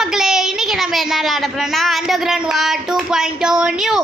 மக்களே, இன்னைக்கு நம்ம என்ன விளையாட போறோம்னா அண்டர் கிரவுண்ட் வார் 2.0 நியூ.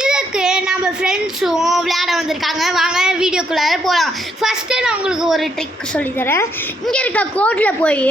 இதுக்கு நம்ம ஃப்ரெண்ட்ஸும் விளையாட வந்திருக்காங்க. வாங்க வீடியோக்குள்ளார போகலாம். ஃபஸ்ட்டு நான் உங்களுக்கு ஒரு ட்ரிக் சொல்லித்தரேன். இங்கே இருக்க கோடில் போய்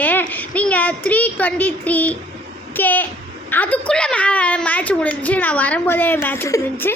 நீங்கள் 323K அதுக்குள்ளே மேட்ச் முடிஞ்சிச்சு. நான் வரும்போதே மேட்ச் முடிஞ்சிச்சு.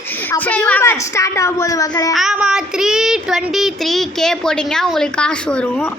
சரி மேட்ச் ஸ்டார்ட் ஆகும் போது மக்களே. ஆமாம், 323K போட்டிங்க உங்களுக்கு காசு வரும்.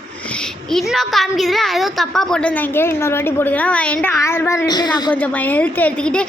இன்னும் காமிக்குதுன்னா ஏதோ தப்பாக போட்டிருந்தாங்க. இன்னொரு வாட்டி போட்டுக்கிறேன். என்கிட்ட 1000 ரூபாய் இருந்து நான் கொஞ்சம் ஹெல்த் எடுத்துக்கிட்டு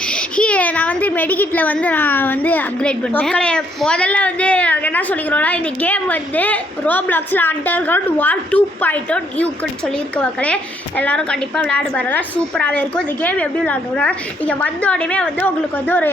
நான் வந்து மெடிக்கிட்டில் வந்து நான் வந்து அப்கிரேட் பண்ணேன். முதல்ல வந்து நாங்கள் என்ன சொல்லிக்கிறோம்னா, இந்த கேம் வந்து ரோப்ளாக்ஸில் அண்டர் கிரவுண்ட் வார் 2.0 நியூக்குன்னு சொல்லியிருக்க மக்களே. எல்லோரும் கண்டிப்பாக விளையாடு பாருங்கள். சூப்பராகவே இருக்கும். இந்த கேம் எப்படி விளையாடணும்னா, நீங்கள் வந்த உடனே வந்து உங்களுக்கு வந்து ஒரு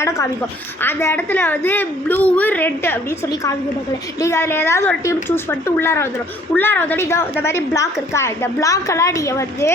இடம் காமிக்கும். அந்த இடத்துல வந்து ப்ளூவு ரெட்டு அப்படின்னு சொல்லி காமிக்கும் மக்களே. நீங்கள் அதில் ஏதாவது ஒரு டீம் சூஸ் பண்ணிட்டு உள்ளார வந்துடும். உள்ளார வந்தோடனே இந்த மாதிரி பிளாக் இருக்கா, இந்த பிளாக்கெல்லாம் நீங்கள் வந்து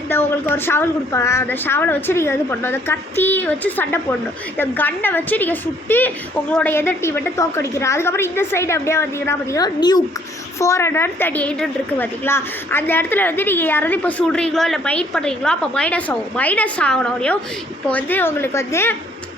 இந்த உங்களுக்கு ஒரு ஷவல் கொடுப்பாங்க. அந்த ஷவலை வச்சு நீங்கள் இது பண்ணணும். அந்த கத்தி வச்சு சண்டை போடணும். இந்த கன்னை வச்சு நீங்கள் சுட்டு உங்களோட எதிர் டீம் மட்டும் தோக்கடிக்கிறோம். அதுக்கப்புறம் இந்த சைடு அப்படியே வந்தீங்கன்னா பார்த்தீங்கன்னா நியூக் 438 இருக்குது பார்த்தீங்களா. அந்த இடத்துல வந்து நீங்கள் யாராவது இப்போ சுடுறீங்களோ இல்லை மைட் பண்ணுறீங்களோ அப்போ மைனஸ் ஆகும். மைனஸ் ஆகணும். இப்போ வந்து உங்களுக்கு வந்து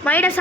மைனஸ்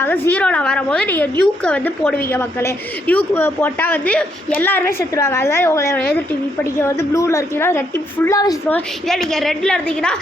ஆக 0ல் வரும்போது நீங்கள் நியூக்கை வந்து போடுவீங்க மக்களே. நியூக் போட்டால் வந்து எல்லாருமே செத்துருவாங்க. அதாவது உங்களோட எதிர் டீம் இப்போ நீங்கள் வந்து ப்ளூவில் இருக்கீங்கன்னா ரெட் டீம் ஃபுல்லாகவே செத்துருவாங்க. இதே நீங்கள் ரெட்டில் இருந்தீங்கன்னா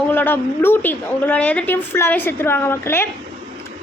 உங்களோட ப்ளூ டீம் உங்களோட எதிர் டீம் ஃபுல்லாகவே செத்துருவாங்க மக்களே.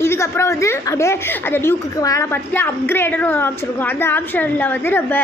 இதுக்கப்புறம் வந்து அப்படியே அந்த நியூக்கு வேலை பார்த்துட்டு அப்கிரேடுன்னு ஒரு ஆப்ஷன் இருக்கும். அந்த ஆப்ஷனில் வந்து நம்ம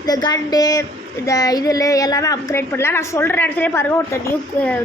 இந்த கன்னு இந்த இதில் எல்லாமே அப்கிரேட் பண்ணலாம். நான் சொல்கிற இடத்துலேயே பாருங்கள், ஒருத்தர்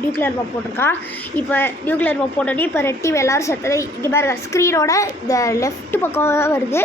நியூக்ளியர் பாம் போட்டிருக்கான். இப்போ நியூக்ளியர் பாம் போட்டோன்னே இப்போ ரெட் டீம் எல்லோரும் செத்தது இங்கே பாருங்க. ஸ்க்ரீனோட இந்த லெஃப்ட் பக்கம் வருது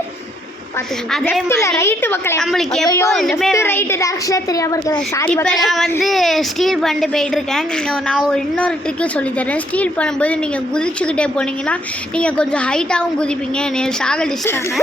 பார்த்துக்கோங்க. அதே மாதிரி ரைட்டு மக்களை நம்மளுக்கு லெஃப்ட் ரைட்டு டேரக்ஷனே தெரியாமல் இருக்கிறேன். சாரி. இப்போ நான் வந்து ஸ்டீல் பண்ணிட்டு போயிட்டுருக்கேன். நான் இன்னொரு ட்ரிக்கு சொல்லித்தரேன். ஸ்டீல் பண்ணும்போது நீங்கள் குதிச்சுக்கிட்டே போனீங்கன்னா நீங்கள் கொஞ்சம் ஹைட்டாகவும் குதிப்பீங்க. சாகடிச்சிட்டாங்க.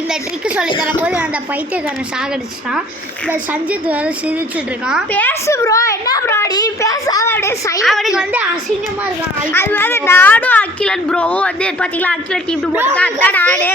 இந்த ட்ரிக்கு சொல்லித்தரும் போது அந்த பைத்தியக்காரன் சாகடிச்சிட்டான். இந்த சஞ்சித் வேறு சிரிச்சுட்டு இருக்கான். பேசு ப்ரோ, என்ன ப்ரோ நீ பேசாத அப்படியே அவனுக்கு வந்து அசிங்கமாக இருக்கான். அது மாதிரி நானும் அகிலன் ப்ரோவும் வந்து பார்த்தீங்களா அகிலன் டீம் போட்டுருக்கான். அதான் நானே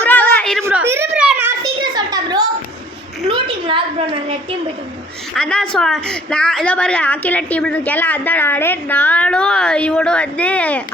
ப்ரோ இரு ப்ரோ நான் சீக்கிரம் சொல்லிட்டேன் bro. Blue team lock bro, நான் ரெட் டீம் போயிட்டேன். அதான் நான் இதோ பாருங்க அகிலன் டீம் இருக்கேன். அதான் நானும் இவனும் வந்து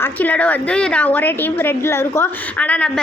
அகிலனும் வந்து நான் ஒரே டீம் ரெட்டில் இருக்கோம். ஆனால் நம்ம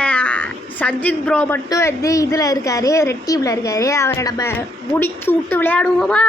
சஞ்சித் ப்ரோ மட்டும் வந்து இதில் இருக்கார், ரெட் டீமில் இருக்கார். அவரை நம்ம முடிச்சு விட்டு விளையாடுவோமா?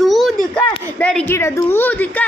தூதுக்க நறுக்கிட தூதுக்க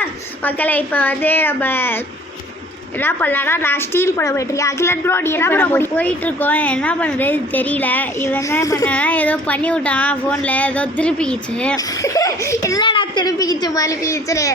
மக்களை. இப்போ வந்து நம்ம என்ன பண்ணலான்னா, நான் ஸ்டீல் பண்ண போயிட்டுருக்கேன். அகிலன் ப்ரோ நீ என்ன பண்ண போயிட்டுருக்கோம்? என்ன பண்ணுறது தெரியல. இவன் என்ன பண்ணா ஏதோ பண்ணி விட்டான் ஃபோனில், ஏதோ திருப்பிக்கிச்சு. இல்லை நான் திருப்பிக்கிச்சு மறுப்பிக்கிச்சு.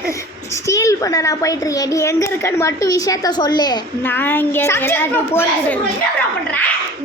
ஸ்டீல் பண்ண நான் போயிட்டுருக்கேன். நீ எங்கே இருக்கன்னு மட்டும் விஷயத்த சொல்லு. நான் இங்கே எல்லாத்தையும் போகிறது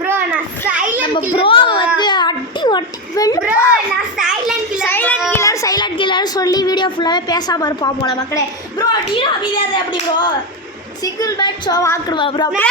ப்ரோ. நான் சைலண்ட் ப்ரோ வந்து அட்டி ஒட்டி ப்ரோ. நான் சைலண்ட் கில்லர் சொல்லி வீடியோ ஃபுல்லாகவே பேசாமல் இருப்பான் போல மக்களே. ப்ரோ நீனும் அமைதியாக எப்படி ப்ரோ? சிங்கிள் மேட்ச் ஷோ ஆக்குறவா ப்ரோ? மக்களே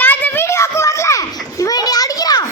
நான் இந்த வீடியோக்கு வரல. இவன் நீ அடிக்கிறான்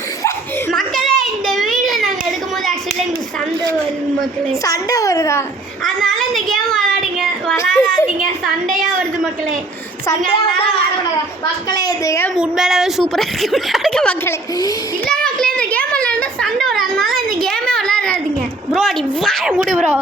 மக்களே. இந்த வீடியோ நாங்கள் எடுக்கும்போது ஆக்சுவலாக எங்களுக்கு சண்டை வருது மக்களே. சண்டை வருதா? அதனால இந்த கேம் விளாடாதீங்க. சண்டையாக வருது மக்களே. மக்களே இந்த கேம் உண்மையிலவே சூப்பராக இருக்கு. விளையாடுங்க மக்களே. இல்லை மக்களே இந்த கேம் விளையாண்டா சண்டை வரும். அதனால இந்த கேமே விளையாடாதீங்க ப்ரோ. நீ வாய மூடு ப்ரோ.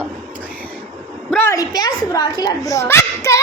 ப்ரோ நீ பேசு ப்ரோ. அகிலன் ப்ரோ மக்களே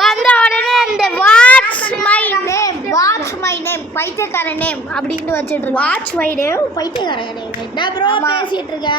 வந்த உடனே இந்த வாட்ச் மை நேம் பைத்தியக்கார நேம் அப்படின்னு வச்சுட்டு வாட்ச் மை நேம் பைத்தியக்கார நேம். என்ன ப்ரோ பேசிட்டு இருக்க?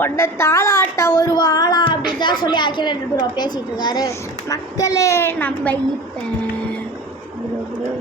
உன்னை தாளாட்ட ஒரு வாழா அப்படின்னு தான் சொல்லி அகிலன் ப்ரோ பேசிட்டு இருக்காரு மக்களே. நம்ம இப்போ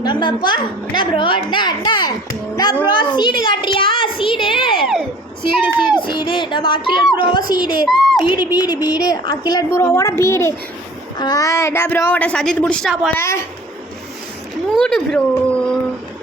நம்மப்பா என்ன ப்ரோ என்ன ப்ரோ சீடு காட்டுறியா? சீடு நம்ம அகிலன் ப்ரோவா சீடு பீடு அகிலன் ப்ரோவோட பீடு. என்ன ப்ரோ உன்னை சஜித் முடிச்சிட்டா போல. Mood bro.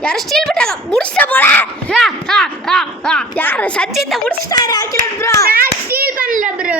யாரும் ஸ்டீல் பண்ணிட்டாங்க முடிச்சிட்டா போல. யார் சஜித்தை முடிச்சிட்டாரு அகிலன் ப்ரோ? நான் ஸ்டீல் பண்ணல ப்ரோ.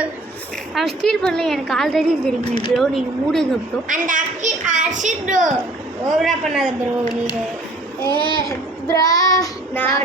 நான் ஸ்டீல் பண்ணல, எனக்கு ஆல்ரெடி தெரியுமே ப்ரோ. நீங்கள் மூடுங்க ப்ரோ. அந்த அர்ஷித் ப்ரோ ஓவரா பண்ணாத ப்ரோ. நீங்கள் ப்ரோ நான்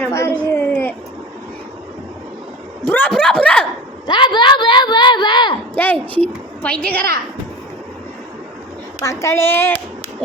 பைத்தியக்காரா மக்களே.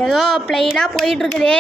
ஏதோ பிளைனாக போயிட்டுருக்குது.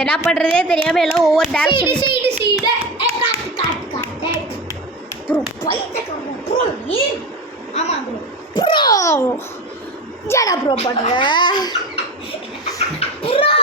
என்ன பண்ணுறதே தெரியாமல் எல்லாம் ஒவ்வொரு டேரக்ஷன் ப்ரோ நீ ஆமாம் ப்ரோ ஏடா ப்ரோ பண்ணுற ப்ரோ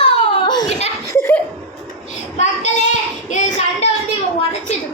மக்களே இது சண்டை வந்து இவன் உடச்சிட்டு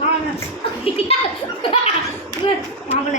அவங்கள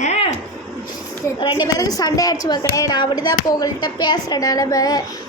2 பேருக்கு சண்டை ஆயிடுச்சு மக்களே. நான் அப்படிதான் உங்கள்கிட்ட பேசுகிற நிலமை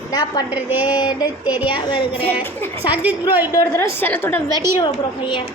என்ன பண்ணுறதுன்னு தெரியாமல் இருக்கிறேன். சஞ்சித் ப்ரோ இன்னொரு தடவை செலத்தோட வெட்டிடுவேன் ப்ரோ பையன்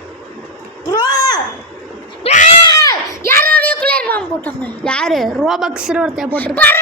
ப்ரோ. யாரோ நியூக்ளியர் பாம்பு போட்டாங்க. யாரு ரோபக்ஸ்னு ஒருத்தன் போட்டிருக்கான்.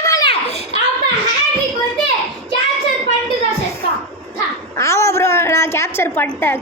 ஆமாம் ப்ரோ நான் கேப்சர் பண்ணிட்டேன்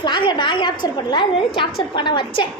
ஃப்ளாகை நான் கேப்சர் பண்ணல, அது கேப்சர் பண்ண வச்சேன்.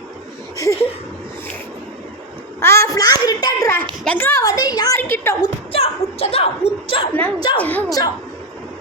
ஃப்ளாக் ரிட்டர்ன்ரா எங்கே வந்து யாருக்கிட்ட உச்சா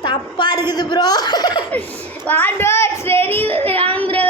தப்பாக இருக்குது ப்ரோ. வாண்டோ சரி ராங் ப்ரோ.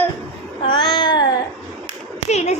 சீனு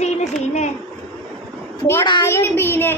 போடாது பீனு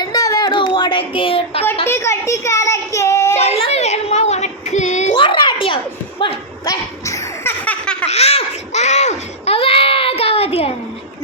என்ன வேணும் உனக்கு கட்டி கிடக்கு எல்லாம் வேணுமா உனக்கு போராட்டியா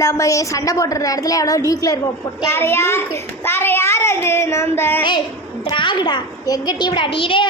நம்ம சண்டை போட்டுற இடத்துல எவ்வளோ நியூக்ளியர் பாம்பு போட்டு வேற யார் அது நம்ம டிராகுடா எங்கள் டீம்டா நீரே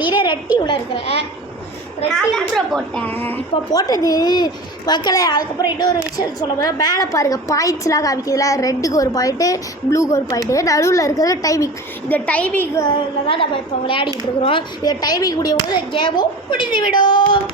நீரே ரெட் டீமில் இருக்கிறேன் போட்டேன் இப்போ போட்டது மக்களை. அதுக்கப்புறம் இன்னொரு விஷயம் சொல்லும்போது மேலே பாருங்கள் பாயிண்ட்ஸ்லாம் காமிக்கிறதுல ரெட்டுக்கு ஒரு பாயிண்ட்டு ப்ளூக்கு ஒரு பாயிண்ட்டு நடுவில் இருக்கிறது டைமிங். இந்த டைமிங்கில் தான் நம்ம இப்போ விளையாடிக்கிட்டு இருக்கிறோம். இந்த டைமிங் முடியும் போது கேமும் முடிந்து விடும்.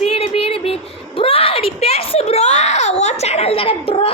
சீடு வீடு ப்ரோ நீ பேசு ப்ரோ ஓ சேனல் தானே ப்ரோ.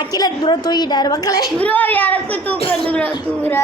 அகிலன் ப்ரோ தூங்கிட்டாரு மக்களே. ப்ரோ எனக்கு தூக்குறது ப்ரோ தூங்குறா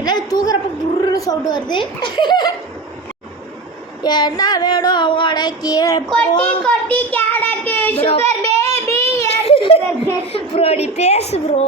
என்ன தூங்குறப்ப புர்ரு சவுண்டு வருது. என்ன வேணும் உனக்கு கொட்டி கேடக்கு சுகர் பேபி ப்ரோ நீ பேசு ப்ரோ.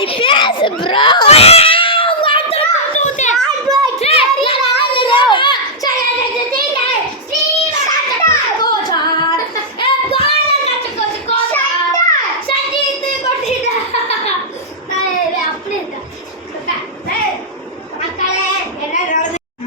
நீ பேசு ப்ரோ.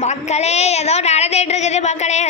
மக்களே ஏதோ நடந்துட்டு இருக்குது மக்களே.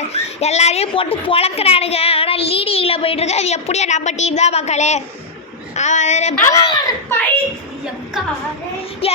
எல்லாரையும் போட்டு பொழக்கிறானுங்க. ஆனால் லீடிங்கில் போயிட்டு இருக்கு. அது எப்படியா நம்ம டீம் தான் மக்களே.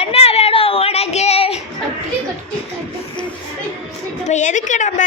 என்ன வேணும் உனக்கு இப்போ எதுக்கு நம்ம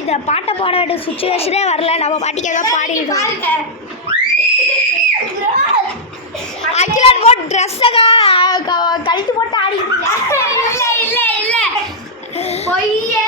இந்த பாட்டை பாட வேண்டிய சுச்சுவேஷனே வரல. நம்ம பாட்டிக்கு ஏதோ பாடிக்கிட்டு அகிலன் போட்டு ட்ரெஸ்ஸை கழித்து போட்டு ஆடிக்கிட்டு இல்லை பொய்யே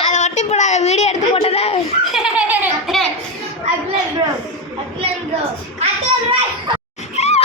அதை ஒட்டி இப்போ நாங்கள் வீடியோ எடுத்து போட்டதா.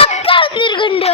அக்கா வந்துருக்குண்டோ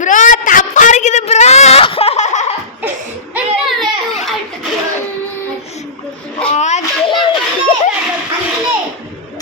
ப்ரோ தப்பா இருக்குது ப்ரோ.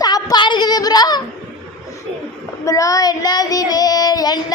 தப்பா இருக்குது ப்ரோ. ப்ரோ என்னது என்ன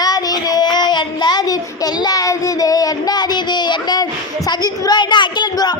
சஜித் ப்ரோ என்ன அகிலன் ப்ரோ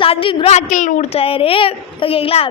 சஜித் ப்ரோ அகிலன் கொடுத்தாரு ஓகேங்களா.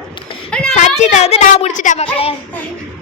சஜித்தை வந்து நான் முடிச்சுட்டேன் மக்களே.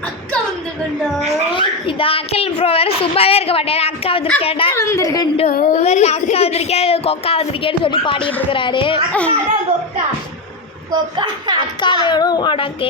அக்கா வந்துருக்கண்டோ இந்த அகிலன் ப்ரோ வேறு சும்மாவே இருக்க மாட்டேன். அக்கா வந்திருக்கேன்டா வந்துருக்கண்டோ அக்கா வந்திருக்கேன் கொக்கா வந்திருக்கேன்னு சொல்லி பாடிட்டு இருக்கிறாரு. அக்கா வேணும் உனக்கு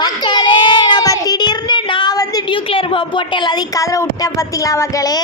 மக்களே. நம்ம திடீர்னு நான் வந்து நியூக்ளியர் போட்டு எல்லாத்தையும் கதற விட்டேன் பார்த்தீங்களா மக்களே.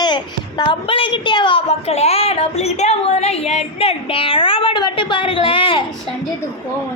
நம்மளுக்கிட்டே வா மக்களே. நம்மளுக்கிட்டே போதுனா என்ன நேரமாடு மட்டும் பாருங்களேன். சஞ்சீத்துக்கு கோவம்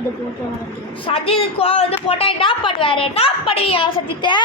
வந்து போட்டால் என்ன பண்ணுவார்? என்ன பண்ணுவீங்க சத்தியத்தை?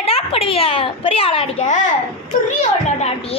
என்ன பண்ணுவீங்க? பெரிய ஆளாடிங்க பெரிய ஆளாடி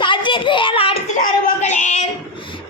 சஜித்து எல்லாம் அடிச்சுட்டாரு மக்களே.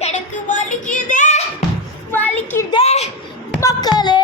எனக்கு வலிக்குதே மக்களே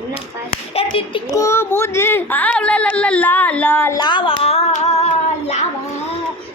என்னப்பா திட்டிக்கு மூது லாவா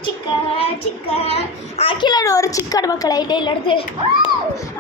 சிக்கன் அகிலன் ஒரு சிக்கன் மக்களே. இல்லை எடுத்து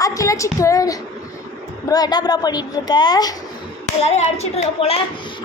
அகில சிக்கன் ப்ரோ என்ன ப்ரோ பண்ணிட்டு இருக்க? எல்லாரையும் அடிச்சுட்டு இருக்க போல.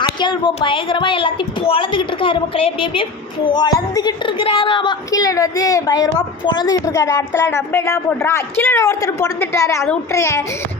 அகிலன் பயங்கரமாக எல்லாத்தையும் பொழந்துக்கிட்டு இருக்காரு மக்களே. எப்படியே பொழந்துக்கிட்டு இருக்கிறாரு. ஆமாம் அகிலன் வந்து பயங்கரமாக பிறந்துக்கிட்டு இருக்காரு இடத்துல. நம்ம என்ன பண்ணுறோம், அகிலன் ஒருத்தர் பிறந்துட்டாரு, அதை விட்டுருங்க.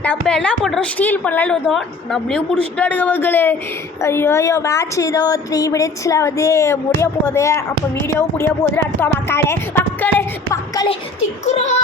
நம்ம என்ன பண்ணுறோம், ஸ்டீல் பண்ணலான்னு வந்தோம், நம்மளையும் முடிச்சுட்டாடுங்க மக்களே. ஐயோ மேட்ச் ஏதோ 3 minutes வந்து முடிய போகுது. அப்போ வீடியோவும் முடிய போகுதுன்னு அர்த்தம். மக்களே திக்குறோம்.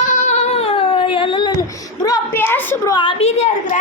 ப்ரோ பேசு ப்ரோ, அமைதியாக இருக்கிற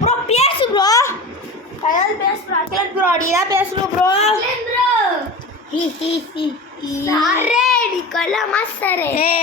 ப்ரோ, பேசு ப்ரோ, அதாவது பேசு ப்ரோ. அகிலன் ப்ரோ நீ தான் பேசணும் ப்ரோ.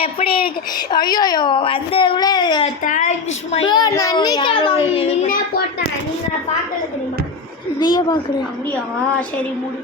எப்படி இருக்கு? ஐயோ வந்து தேங்க்ஸ் போட்டேன். நீங்க பார்த்தது தெரியுமா? நீங்கள் பார்க்குறேன் அப்படியா? சரி மூடு.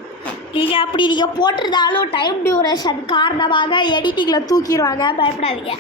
நீங்கள் அப்படி நீங்கள் போட்டிருந்தாலும் டைம் டியூரேஷன் காரணமாக எடிட்டிங்கில் தூக்கிடுவாங்க, பயப்படாதீங்க.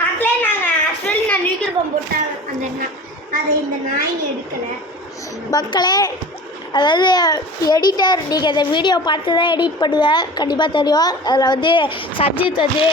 மக்களே நான் நியூக்கிரபம் போட்டாங்க அதை இந்த நாய் எடுக்கலை. மக்களே அதாவது எடிட்டர், நீங்கள் இந்த வீடியோ பார்த்து தான் எடிட் பண்ணுவேன், கண்டிப்பாக தெரியும். அதில் வந்து சஜித் வந்து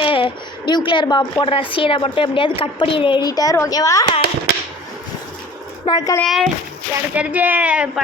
நியூக்ளியர் பாம் போடுற சீனை மட்டும் எப்படியாவது கட் பண்ணி எடிட்டர், ஓகேவா? மக்களே எனக்கு தெரிஞ்சு இப்போ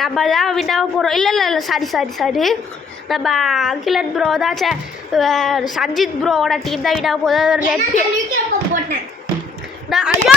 நம்ம தான் வின்னாக போகிறோம். இல்லை சாரி நம்ம அகிலன் ப்ரோ தான் சஞ்சித் ப்ரோவோட டீம் தான் வின்னாக போகுது. போட்டேன் ஐயோ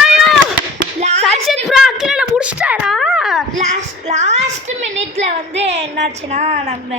சஞ்சித் ப்ரோ அகிலனை முடிச்சிட்டாரா? லாஸ்ட் மினிட்ல வந்து என்னாச்சுன்னா நம்ம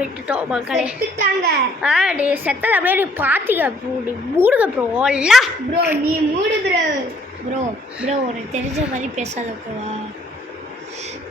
விட்டுட்டோம் மக்களே. விட்டுட்டாங்க. நீ செத்தது அப்படியே நீ பார்த்தீங்க ப்ரோ, நீ மூடுங்க ப்ரோ. இல்லை ப்ரோ நீ மூடு ப்ரோ உனக்கு தெரிஞ்ச மாதிரி பேசாத ப்ரோவா.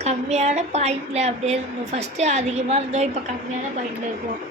கம்மியான பாயிண்டில் அப்படியே இருந்தோம். ஃபஸ்ட்டு அதிகமாக இருந்தோம், இப்போ கம்மியான பாயிண்டில் இருக்கும்.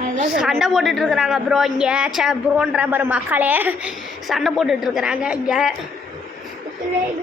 அதுதான் சண்டை போட்டுட்ருக்குறாங்க ப்ரோ இங்கே. ப்ரோன்ற மாதிரி மக்களே சண்டை போட்டுட்ருக்குறாங்க இங்கே.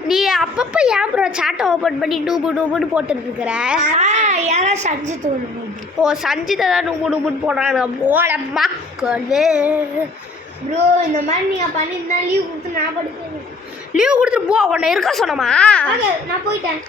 நீ அப்பப்போ ஏன் ப்ரோ சாட்டை ஓப்பன் பண்ணி நூபுன்னு போட்டுட்ருக்குற? ஏன்னா சஞ்சித் சஞ்சித்தை தான் நூபுன்னு போடுறாங்க போல மக்களே. ப்ரோ இந்த மாதிரி நீங்கள் பண்ணியிருந்தா லீவ் கொடுத்து நான் படிப்பேன். லீவ் கொடுத்துட்டு போ, உன்னை இருக்க சொன்னமா? நான் போயிட்டேன்.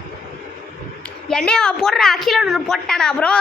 என்னைய போடுற அகிலன் போட்டானா ப்ரோ?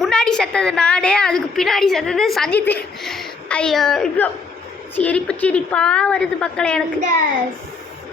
முன்னாடி செத்தது நானே, அதுக்கு பின்னாடி செத்தது சஞ்சித். ஐயோ இப்போ சிரிப்பாக வருது மக்களே எனக்கு.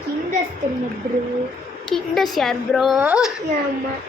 கிண்டஸ் தெரியும் ப்ரோ. கிண்டஸ் யார் ப்ரோ? ஆமாம்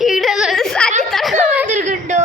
கிண்டஸ் வந்து சஞ்சித் வந்துருக்கட்டோ.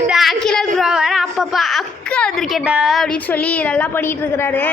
இந்த அகிலன் ப்ரோ வேற அப்பப்பா அக்கா வந்திருக்கேன்டா அப்படின்னு சொல்லி நல்லா பண்ணிட்டு இருக்கிறாரு.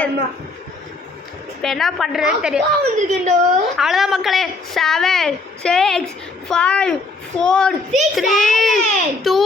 இப்போ என்ன பண்ணுறதுன்னு தெரியும். வந்திருக்கேன்டோ. அவ்வளோதான் மக்களே. 7 6 5 4 3 2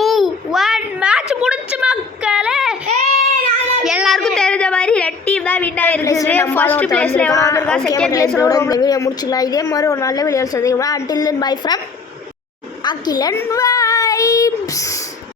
1 மேட்ச் முடிச்சு மக்களே. எல்லாருக்கும் தெரிஞ்ச மாதிரி ரெட் டீம் தான் வின் ஆகிருக்குது. ஃபர்ஸ்ட் பிளேஸில் எவ்வளோ வந்திருக்கா, செகண்ட் பிளேஸில் இந்த வீடியோ முடிச்சுக்கலாம். இதே மாதிரி ஒரு நல்ல வீடியோ சந்திக்கலாம். until then bye from Akilan.